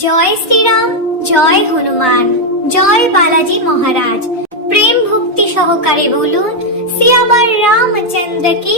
জয় শ্রীরাম, জয় হনুমান, জয় বালাজি মহারাজ। প্রেম ভক্তি সহকারে বলুন সিয়াবার রামচন্দ্র কি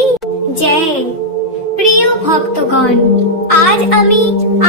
জয়। প্রিয় ভক্তগণ, আজ আমি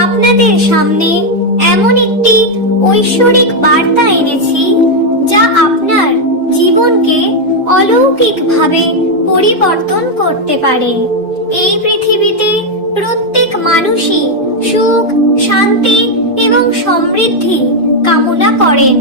আপনাদের সামনে এমন একটি ঐশ্বরিক বার্তা এনেছি যা আপনার জীবনকে অলৌকিকভাবে পরিবর্তন করতে পারে। এই পৃথিবীতে প্রত্যেক মানুষই সুখ, শান্তি এবং সমৃদ্ধি কামনা করেন,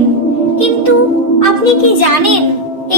কিন্তু আপনি কি জানেন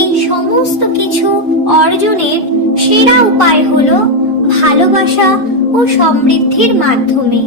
এই সমস্ত কিছু অর্জনের সেরা উপায় হলো ভালোবাসা ও সমৃদ্ধির মাধ্যমে।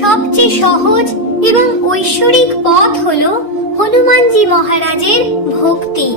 সবচেয়ে সহজ এবং ঐশ্বরিক পথ হলো হনুমানজি মহারাজের ভক্তি।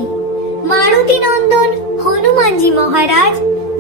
মারুতি নন্দন হনুমানজি মহারাজ,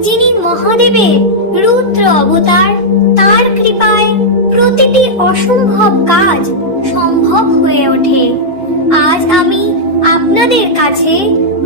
যিনি মহাদেবের রুদ্র অবতার, তার কৃপায় প্রতিটি অসম্ভব কাজ সম্ভব হয়ে ওঠে। আজ আমি আপনাদের কাছে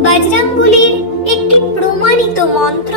বজরংবলীর একটি প্রমাণিত মন্ত্র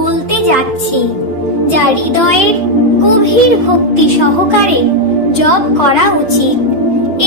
বলতে যাচ্ছি, যা হৃদয়ের গভীর ভক্তি সহকারে জপ করা উচিত।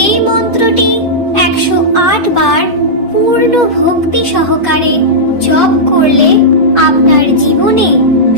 এই মন্ত্রটি 108 বার পূর্ণ ভক্তি সহকারে জপ করলে আপনার জীবনে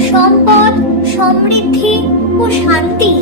সম্পদ, সমৃদ্ধি ও শান্তি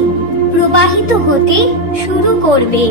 প্রবাহিত হতে শুরু করবে।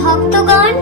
ভক্তগণ,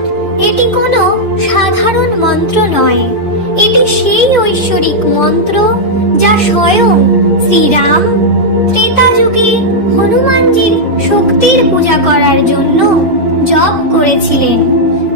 এটি কোনো সাধারণ মন্ত্র নয়, এটি সেই ঐশ্বরিক মন্ত্র যা স্বয়ং শ্রীরাম ত্রেতা যুগে হনুমানজির শক্তির পূজা করার জন্য জপ করেছিলেন।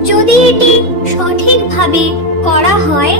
যদি এটি সঠিকভাবে করা হয়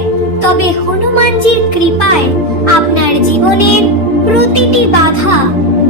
তবে হনুমানজির কৃপায় আপনার জীবনের প্রতিটি বাধা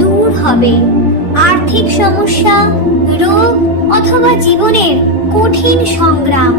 দূর হবে। আর্থিক সমস্যা, রোগ অথবা জীবনের কঠিন সংগ্রাম,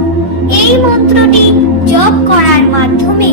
এই মন্ত্রটি জপ করার মাধ্যমে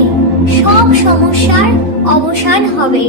সব সমস্যার অবসান হবে।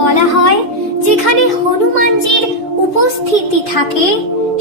বলা হয়, যেখানে হনুমানজির উপস্থিতি থাকে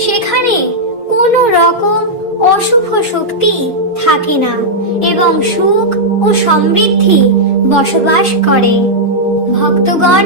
সেখানে কোনো রকম অশুভ শক্তি থাকে না এবং সুখ ও সমৃদ্ধি বসবাস করে। ভক্তগণ,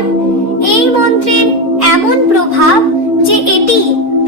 এই মন্ত্রের এমন প্রভাব যে এটি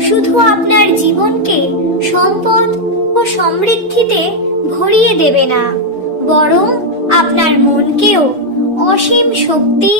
শুধু আপনার জীবনকে সম্পদ ও সমৃদ্ধিতে ভরিয়ে দেবে না, বরং আপনার মনকেও অসীম শক্তি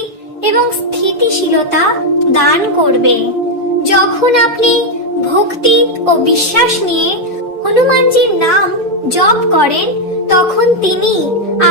এবং স্থিতিশীলতা দান করবে। যখন আপনি ভক্তি ও বিশ্বাস নিয়ে হনুমানজির নাম জপ করেন, তখন তিনি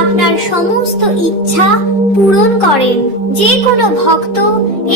আপনার সমস্ত ইচ্ছা পূরণ করেন। যে কোনো ভক্ত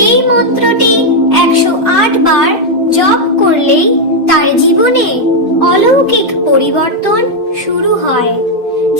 এই মন্ত্রটি 108 বার জপ করলেই তার জীবনে অলৌকিক পরিবর্তন শুরু হয়,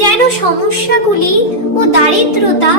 যেন সমস্যাগুলি ও দারিদ্রতা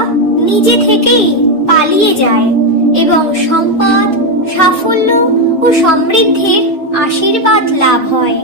নিজে থেকেই পালিয়ে যায় এবং সম্পদ, সাফল্য ও সমৃদ্ধির আশীর্বাদ লাভ হয়।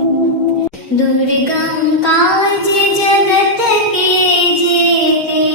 দুর্গম কাজে জগত के जेते,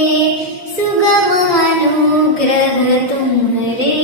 सुगम अनुग्रह तुम्हारे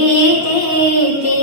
देते।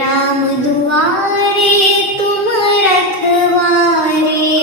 राम दुआरे तुम रखवारे,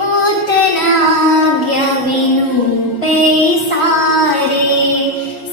होत न आज्ञा बिनु पैसारे।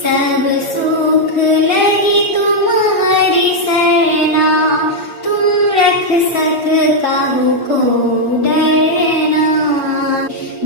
सब सुख लगी तुम्हारी सरना, तुम रख सक काहू को डरना।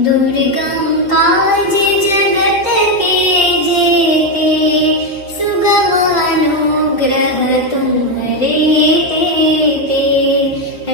दुर्गम काज जगत के जेते, सुगम अनुग्रह तुम्हारे देते।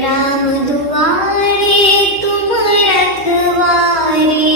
राम दुआरे तुम रखवारे,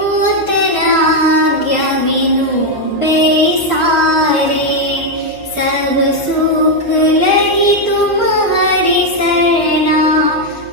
होत न आज्ञा बिनु पैसारे। सब सुख लगी तुम्हारी सरना,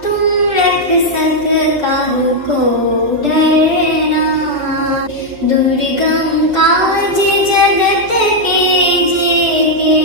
तुम रख सक काहू को डरना। दुर्गम काज जगत के जेते,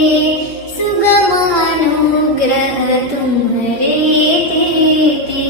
सुगम अनुग्रह तुम्हारे देते।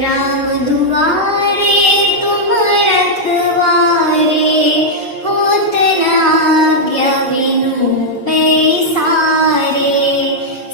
राम दुआरे तुम रखवारे, होत न आज्ञा बिनु पैसारे।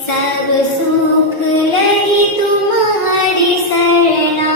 सब सुख लगी तुम्हारी सरना,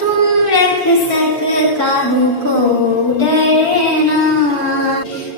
तुम रख सक काहू को डरना।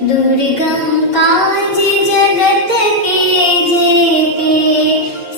दुर्गम काज जगत के जेते,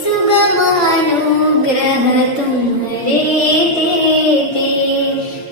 सुगम ग्रह तुम्हारे तेते।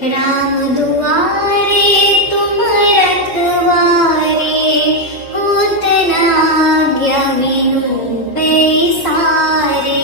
राम दुआरे तुम रखवारे, होत न आज्ञा बिनु पैसारे।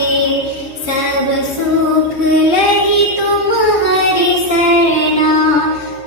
सब सुख लही तुम्हारी सरना,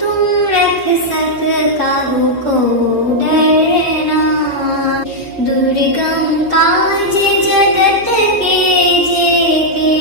तुम रख सक काहू को डरना। दुर्गम काज जगत के जेते,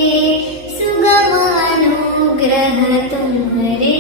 सुगम अनुग्रह तुम्हारे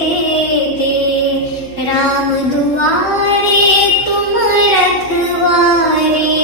तेते। राम दुआरे तुम रखवारे,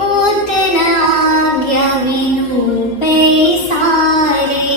होत न आज्ञा बिनु पैसारे।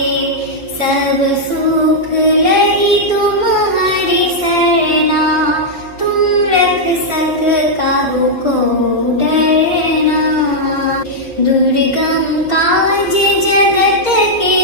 सब सुख लही तुम्हारी सरना, तुम रख सक काहू को डरना। दुर्गम काज जगत के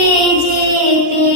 जेते,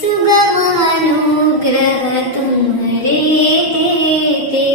सुगम अनुग्रह तुम्हारे तेते।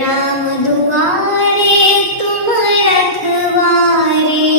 राम दुआरे तुम रखवारे,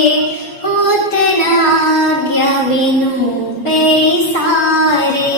होत न आज्ञा बिनु पैसारे।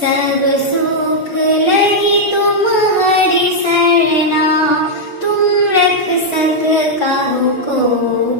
सब सुख लही तुम्हारी सरना, तुम रख सक काहू को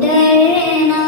डरना।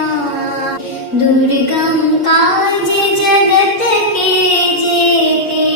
दुर्गम काज जगत के जेते,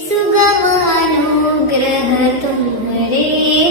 सुगम अनुग्रह तुम्हारे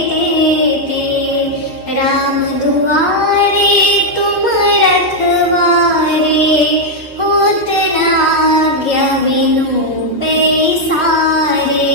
तेते। राम दुआरे तुम रखवारे, होत न आज्ञा बिनु पैसारे।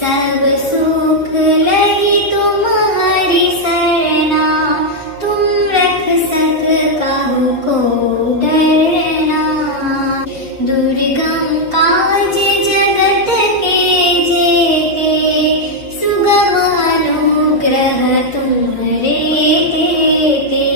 सब सुख लही तुम्हारी सरना, तुम रख सक काहू को डरना। दुर्गम काज जगत के जेते, सुगम अनुग्रह तुम्हारे तेते।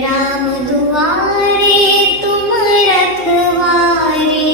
राम दुआरे तुम रखवारे,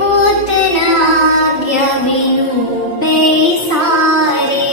होत न आज्ञा बिनु पैसारे।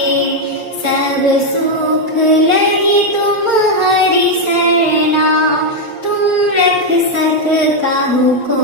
सब सुख लही तुम्हारी सरना, तुम रख सक काहू को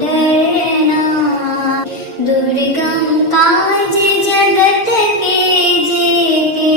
डरना। दुर्गम काज जगत के जेते,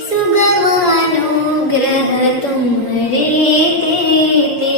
सुगम अनुग्रह तुम्हारे तेते।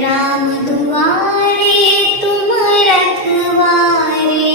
राम दुआरे तुम रखवारे,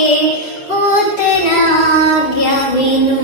होत न आज्ञा बिनु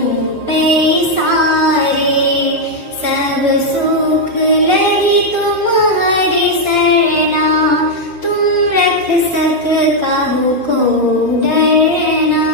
पैसारे। सब सुख लही तुम्हारी सरना, तुम रख सक काहू को डरना।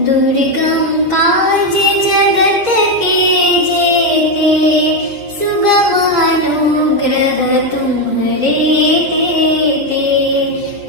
दुर्गम काज जगत के जेते, सुगम अनुग्रह तुम्हारे तेते।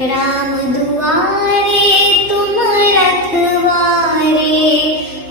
राम दुआरे तुम रखवारे,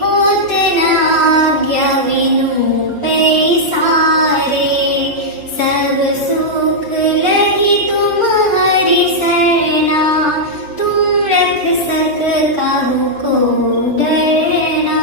होत न आज्ञा बिनु पैसारे। सब सुख लही तुम्हारी सरना, तुम रख सक काहू को डरना।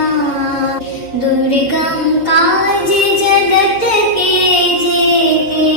दुर्गम काज जगत के जेते,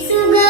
सुगम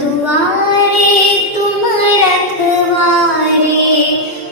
दुआरे तुम रखवारे,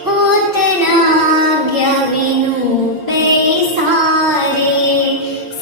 होत न आज्ञा बिनु पैसारे।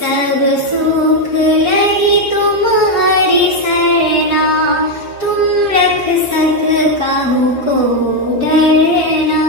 सब सुख लही तुम्हारी सरना, तुम रख सक काहू को डरना।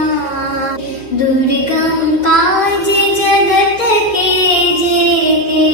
दुर्गम काज जगत के जेते,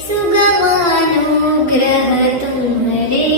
सुगम अनुग्रह तुम्हारे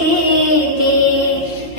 देते।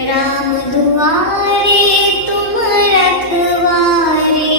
राम दुआरे तुम रखवारे,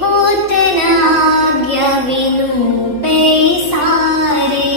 होत न आज्ञा बिनु पैसारे।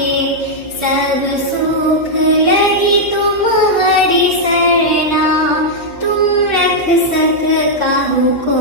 सब सुख लही तुम्हारी सरना, तुम रख सक काहू को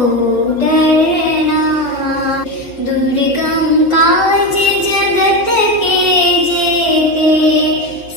डरना। दुर्गम काज जगत के जेते,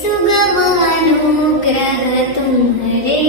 सुगम अनुग्रह तुम्हारे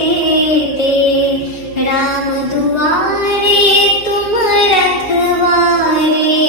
देते। राम दुआरे तुम रखवारे,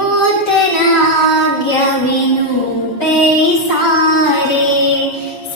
होत न आज्ञा बिनु पैसारे।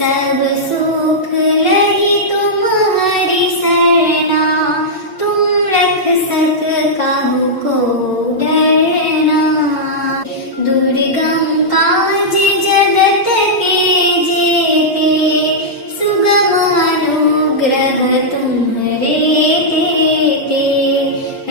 सब सुख लही तुम्हारी सरना, तुम रख सक काहू को डरना। दुर्गम काज जगत के जेते, सुगम अनुग्रह तुम्हारे देते।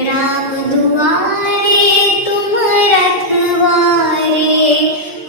राम दुआरे तुम रखवारे,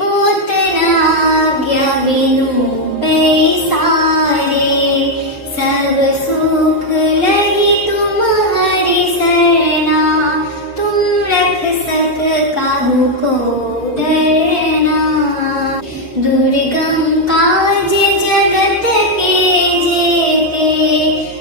होत न आज्ञा बिनु पैसारे। सब सुख लही तुम्हारी सरना, तुम रख सक काहू को डरना। दुर्गम काज जगत के जेते,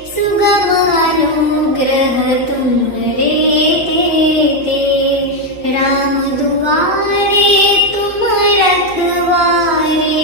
सुगम अनुग्रह तुम्हारे देते। राम दुआरे तुम रखवारे,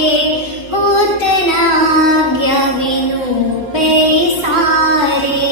होत न आज्ञा बिनु पैसारे।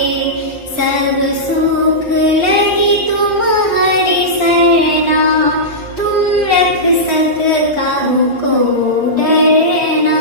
सब सुख लही तुम्हारी सरना, तुम रख सक काहू को डरना।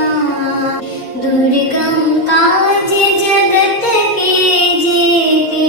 दुर्गम काज जगत के जेते,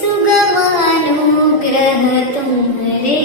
सुगम अनुग्रह तुम्हारे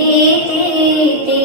देते।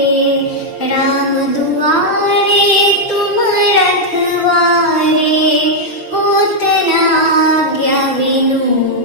राम दुआरे तुम रखवारे, होत न आज्ञा बिनु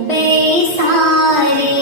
पैसारे।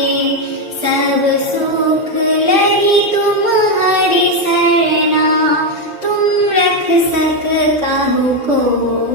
सब सुख लही तुम्हारी सरना, तुम रख सक काहू को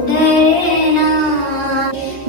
डरना।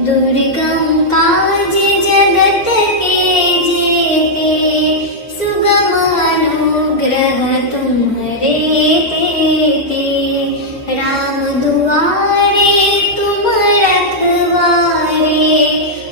दुर्गम काज जगत के जेते, सुगम अनुग्रह तुम्हारे देते। राम दुआरे तुम रखवारे,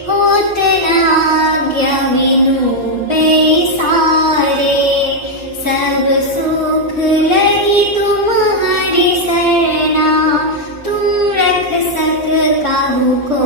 होत न आज्ञा बिनु पैसारे। सब सुख लही तुम्हारी सरना, तुम रख सक काहू को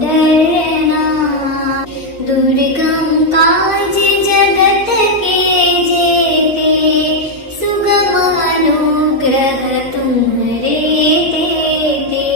डरना। दुर्गम काज जगत के जेते, सुगम अनुग्रह तुम्हारे देते।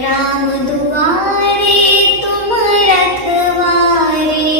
राम दुआरे तुम रखवारे,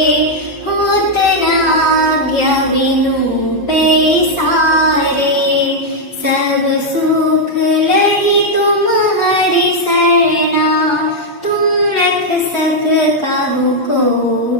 होत न आज्ञा बिनु पैसारे। सब सुख लही तुम्हारी सरना, तुम रख सक काहू को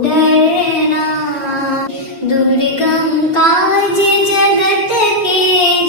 डरना। दुर्गम काज जगत के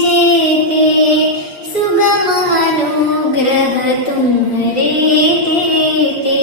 जेते, सुगम अनुग्रह तुम्हारे देते।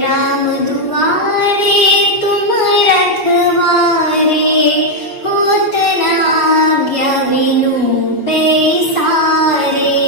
राम दुआरे तुम रखवारे, होत न आज्ञा बिनु पैसारे।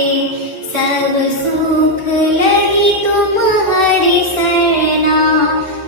सब सुख लही तुम्हारी सरना,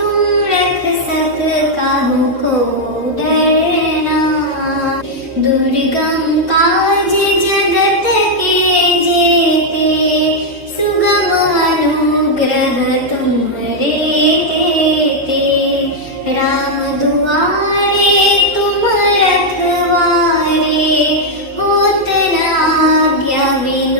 तुम रख सक काहू को डरना। दुर्गम काज जगत के जेते, सुगम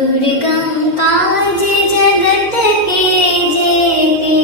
दुर्गम काज जगत के जेते,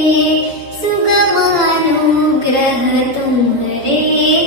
सुगम अनुग्रह तुम्हारे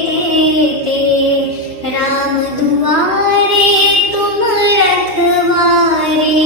तेते। राम दुआरे तुम रखवारे,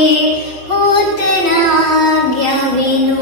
होत न आज्ञा बिनु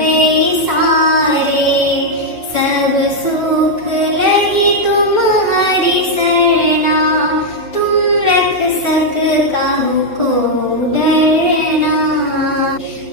पैसारे। सब सुख लही तुम्हारी सरना, तुम रख सक काहू को डरना।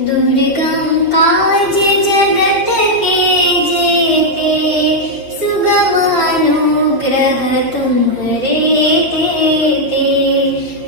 दुर्गम काज जगत के जेते, सुगम अनुग्रह तुम्हारे तेते।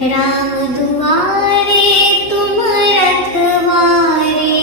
राम दुआरे तुम रखवारे,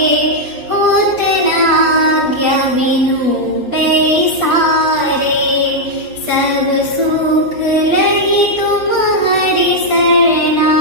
होत न आज्ञा बिनु पैसारे। सब सुख लही तुम्हारी सरना,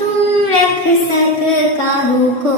तुम रख सक काहू को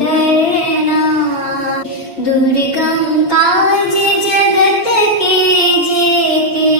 डरना। दुर्गम काज जगत के जेते,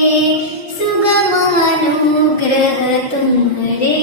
सुगम अनुग्रह तुम्हारे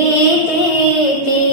तेते।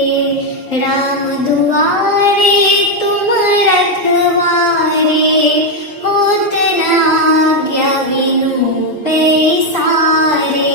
राम दुआरे तुम रखवारे, होत न आज्ञा बिनु पैसारे।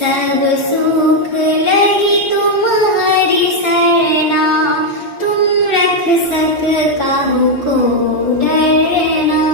सब सुख लही तुम्हारी सरना, तुम रख सक काहू को डरना।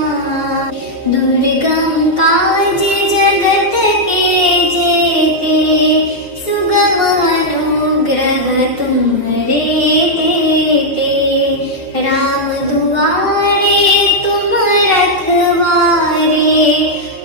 दुर्गम काज जगत के जेते, सुगम अनुग्रह तुम्हारे तेते। राम दुआरे तुम रखवारे,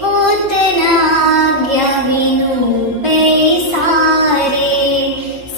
होत न आज्ञा बिनु पैसारे।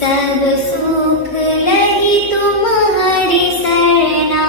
सब सुख लही तुम्हारी सरना,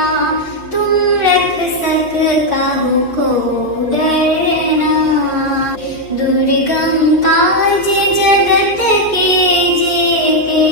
तुम रख सक काहू को डरना। दुर्गम काज जगत के जेते,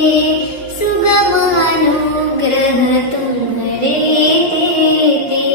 सुगम अनुग्रह तुम्हारे तेते।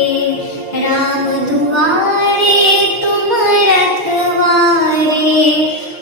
राम दुआरे तुम रखवारे,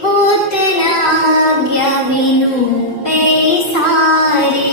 होत न आज्ञा बिनु पैसारे।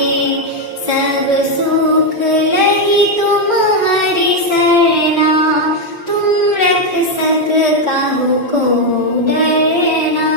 सब सुख लही तुम्हारी सरना, तुम रख सक काहू को डरना।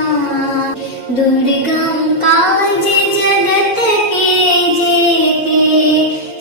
दुर्गम काज जगत के जेते,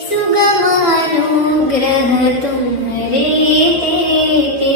सुगम अनुग्रह तुम्हारे तेते।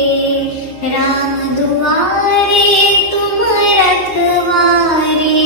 राम दुआरे तुम रखवारे,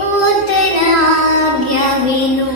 होत न आज्ञा बिनु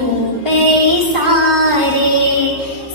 पैसारे।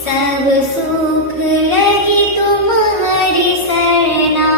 सब सुख लही तुम्हारी सरना,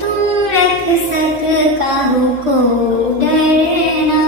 तुम रख सक काहू को डरना।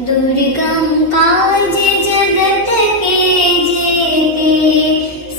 दुर्गम काज जगत के जेते,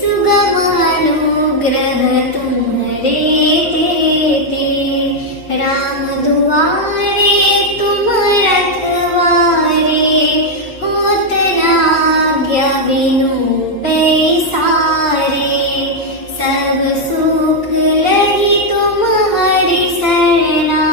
सुगम अनुग्रह तुम्हारे तेते। राम दुआरे तुम रखवारे, होत न आज्ञा बिनु पैसारे। सब सुख लही तुम्हारी सरना,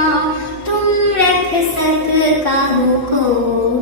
तुम रख सक काहू को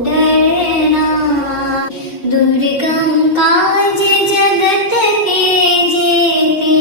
डरना। दुर्गम काज जगत के जेते,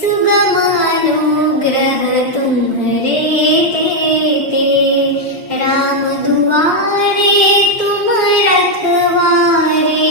सुगम अनुग्रह तुम्हारे तेते। राम दुआरे तुम रखवारे,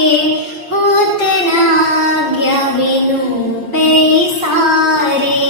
होत न आज्ञा बिनु पैसारे।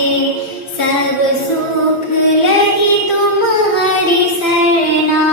सब सुख लही तुम्हारी सरना,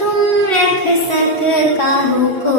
तुम रख सक काहू को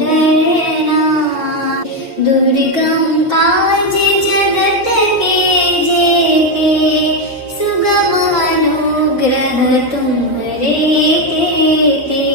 डरना। दुर्गम काज जगत के जेते, सुगम अनुग्रह तुम्हारे तेते।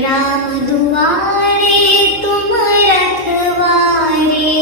राम दुआरे तुम रखवारे,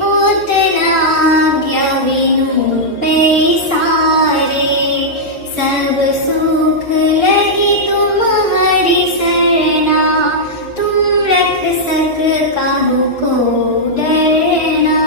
होत न आज्ञा बिनु पैसारे। सब सुख लही तुम्हारी सरना, तुम रख सक काहू को डरना।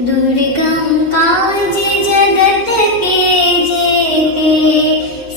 दुर्गम काज जगत के जेते,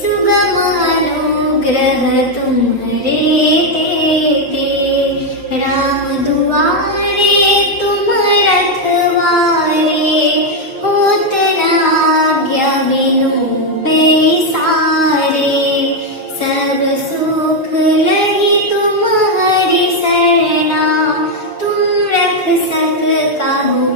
सुगम अनुग्रह तुम्हारे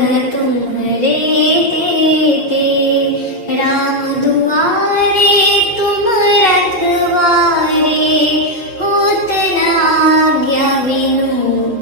तुम्हारे देते। राम दुआरे तुम रखवारे, होत न आज्ञा बिनु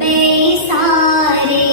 पैसारे।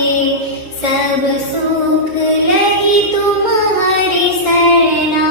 सब सुख लही तुम्हारी सरना,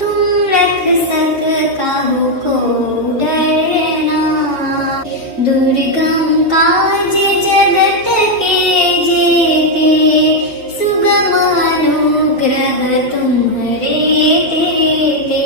तुम रख सक काहू को डरना। दुर्गम काज जगत के जेते, सुगम अनुग्रह तुम्हारे देते।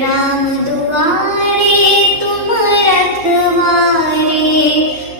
राम दुआरे तुम रखवारे,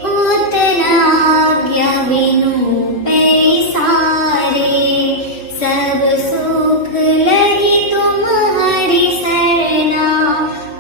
होत न आज्ञा बिनु पैसारे। सब सुख लही तुम्हारी सरना,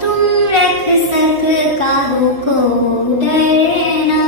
तुम रख सक काहू को डरना।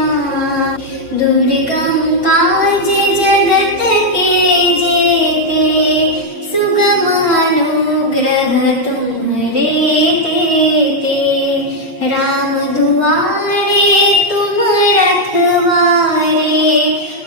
दुर्गम काज जगत के जेते, सुगम अनुग्रह तुम्हारे देते। राम दुआरे तुम रखवारे,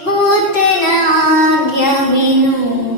होत न आज्ञा बिनु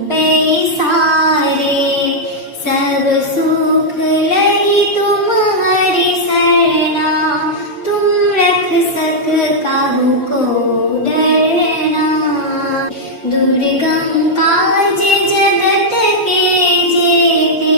पैसारे। सब सुख लही तुम्हारी सरना, तुम रख सक काहू को डरना। दुर्गम काज जगत के जेते,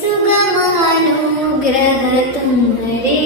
सुगम अनुग्रह तुम्हारे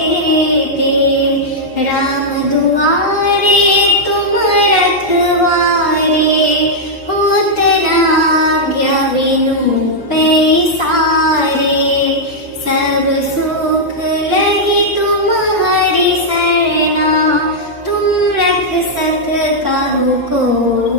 देते। राम दुआरे तुम रखवारे, होत न आज्ञा बिनु पैसारे। सब सुख लही तुम्हारी सरना, तुम रख सक काहू को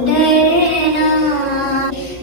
डरना।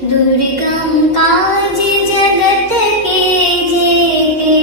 दुर्गम काज जगत के जेते,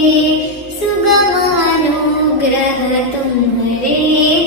सुगम अनुग्रह तुम्हारे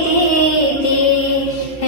देते।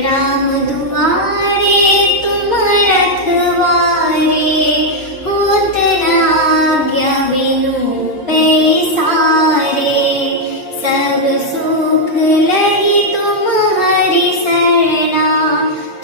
राम दुआरे तुम रखवारे, होत न आज्ञा बिनु पैसारे। सब सुख लही तुम्हारी सरना,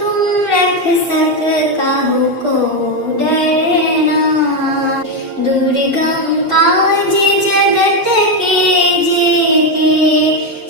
तुम रख सक काहू को डरना। दुर्गम काज जगत के जेते,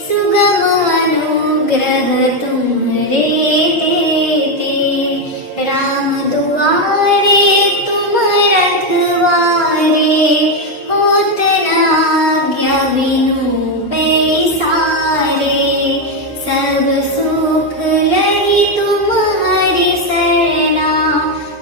सुगम अनुग्रह तुम्हारे देते। राम दुआरे तुम रखवारे, होत न आज्ञा बिनु पैसारे। सब सुख लही तुम्हारी सरना,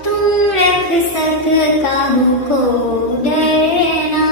तुम रख सक काहू को डरना।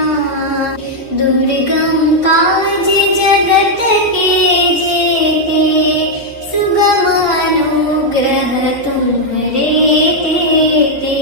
दुर्गम काज जगत के जेते, सुगम अनुग्रह तुम्हारे देते।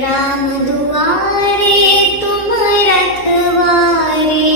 राम दुआरे तुम रखवारे,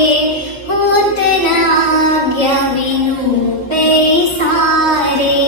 होत न आज्ञा बिनु पैसारे।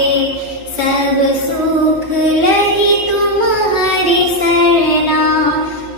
सब सुख लही तुम्हारी सरना,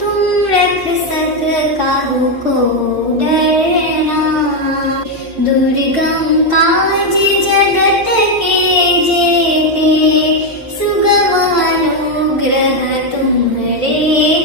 तुम रख सक काहू को डरना। दुर्गम काज जगत के जेते, सुगम अनुग्रह तुम्हारे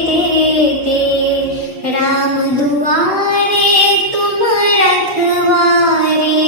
देते। राम दुआरे तुम रखवारे,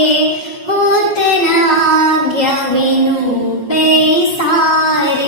होत न आज्ञा बिनु पैसारे।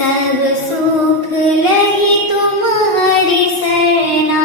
सब सुख लही तुम्हारी सरना,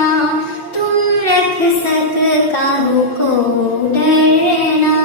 तुम रख सक काहू को डरना।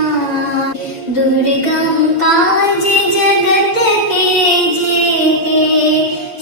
दुर्गम काज जगत के जेते,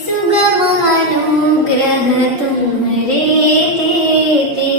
सुगम अनुग्रह तुम्हारे देते।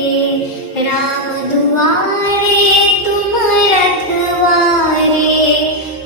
राम दुआरे तुम रखवारे,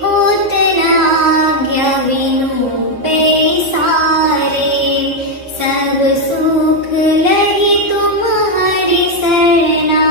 होत न आज्ञा बिनु पैसारे। सब सुख लही तुम्हारी सरना,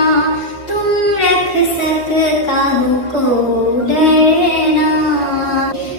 तुम रख सक काहू को डरना।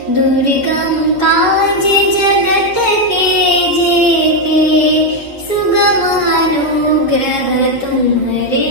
दुर्गम काज जगत के जेते, सुगम अनुग्रह तुम्हारे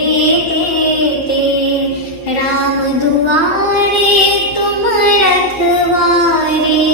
देते। राम दुआरे तुम रखवारे,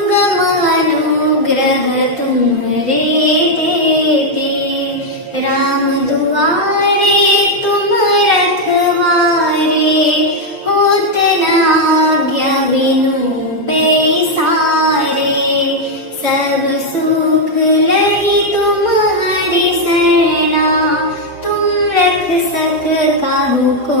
सक काहू को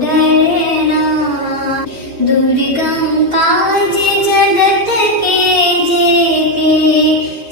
डरना। दुर्गम काज जगत के जेते,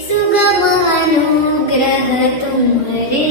सुगम अनुग्रह तुम्हारे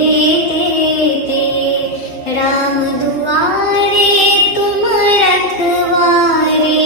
तेते। राम दुआरे तुम रखवारे,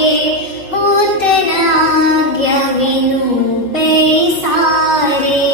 होत न आज्ञा बिनु पैसारे।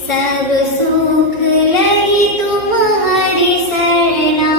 सब सुख लगी तुम्हारी सरना,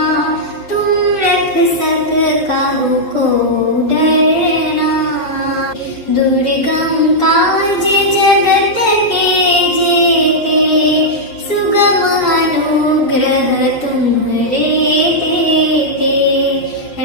तुम रख सक काहू को डरना। दुर्गम काज जगत के जेते, सुगम अनुग्रह तुम्हारे तेते।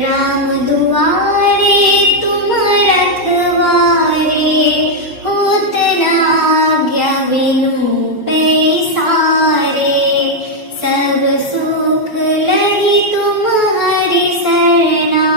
राम दुआरे तुम रखवारे, होत न आज्ञा बिनु पैसारे। सब सुख लगी तुम्हारी सरना,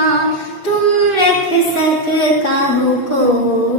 तुम रख सक काहू को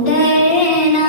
डरना।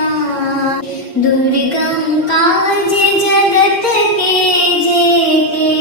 दुर्गम काज जगत के जेते,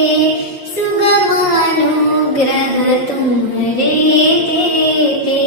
सुगम अनुग्रह तुम्हारे तेते।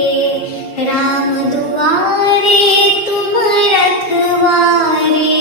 राम दुआरे तुम रखवारे,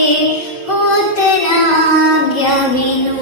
होत न आज्ञा बिनु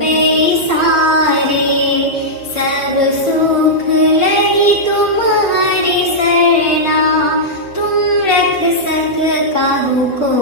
पैसारे। सब सुख लगी तुम्हारी सरना, तुम रख सक काहू को